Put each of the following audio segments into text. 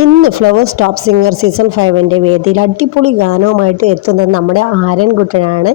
ഇന്ന് flowers top singer season 5 വേദിയിൽ അടിപൊളി ഗാനവുമായിട്ട് എത്തുന്നത് നമ്മുടെ ആര്യൻകുട്ടനാണ്.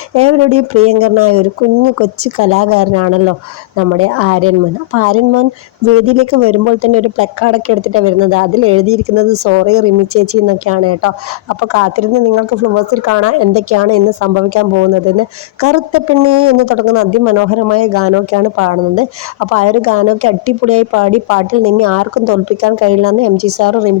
ഏവരുടെയും പ്രിയങ്കരനായ ഒരു കുഞ്ഞു കൊച്ചു കലാകാരനാണല്ലോ നമ്മുടെ ആര്യൻമോൻ. അപ്പോൾ ആര്യൻമോൻ വേദിയിലേക്ക് വരുമ്പോൾ തന്നെ ഒരു പ്ലക്കാർഡൊക്കെ എടുത്തിട്ടാണ് വരുന്നത്. അതിൽ എഴുതിയിരിക്കുന്നത് സോറി റിമി ചേച്ചി എന്നൊക്കെയാണ് കേട്ടോ. അപ്പോൾ കാത്തിരുന്ന് നിങ്ങൾക്ക് ഫ്ലവേഴ്സിൽ കാണാം എന്തൊക്കെയാണ് ഇന്ന് സംഭവിക്കാൻ പോകുന്നതെന്ന്. കറുത്ത പെണ്ണേ എന്ന് തുടങ്ങുന്ന അതിമനോഹരമായ ഗാനമൊക്കെയാണ് പാടുന്നത്. അപ്പോൾ ആ ഒരു ഗാനമൊക്കെ അടിപൊളിയായി പാടി പാട്ടിൽ നിന്ന് ആർക്കും തോൽപ്പിക്കാൻ കഴിയില്ലെന്ന് MG സാർ റിമി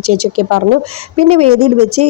ചേച്ചിയൊക്കെ പറഞ്ഞു. പിന്നെ വേദിയിൽ വെച്ച്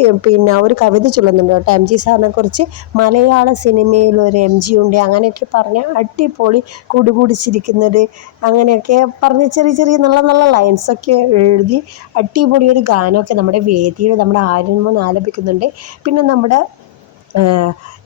ഒരു കവിത ചൊല്ലുന്നുണ്ട് കേട്ടോ. MG സാറിനെ കുറിച്ച് മലയാള സിനിമയിൽ ഒരു MG ഉണ്ട് അങ്ങനെയൊക്കെ പറഞ്ഞ് അടിപൊളി കുടുകുടിച്ചിരിക്കുന്നത് അങ്ങനെയൊക്കെ പറഞ്ഞ് ചെറിയ ചെറിയ നല്ല നല്ല ലൈൻസൊക്കെ എഴുതി അടിപൊളി ഒരു ഗാനമൊക്കെ നമ്മുടെ വേദിയിൽ നമ്മുടെ ആര്യൻമോൻ ആലപിക്കുന്നുണ്ട്. പിന്നെ നമ്മുടെ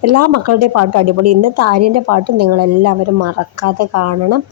എല്ലാ മക്കളുടെയും പാട്ട് അടിപൊളി. ഇന്നത്തെ ആര്യൻ്റെ പാട്ട് നിങ്ങളെല്ലാവരും മറക്കാതെ കാണണം.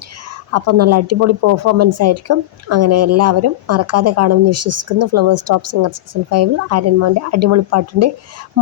അപ്പോൾ നല്ല അടിപൊളി പെർഫോമൻസ് ആയിരിക്കും. അങ്ങനെ എല്ലാവരും മറക്കാതെ കാണുമെന്ന് വിശ്വസിക്കുന്നു. ഫ്ലവേഴ്സ് ടോപ്പ് സിംഗർ സീസൺ 5 ആര്യൻമോൻ്റെ അടിപൊളി പാട്ടുണ്ട്,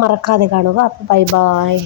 മറക്കാതെ കാണുക. അപ്പോൾ ബൈ ബൈ.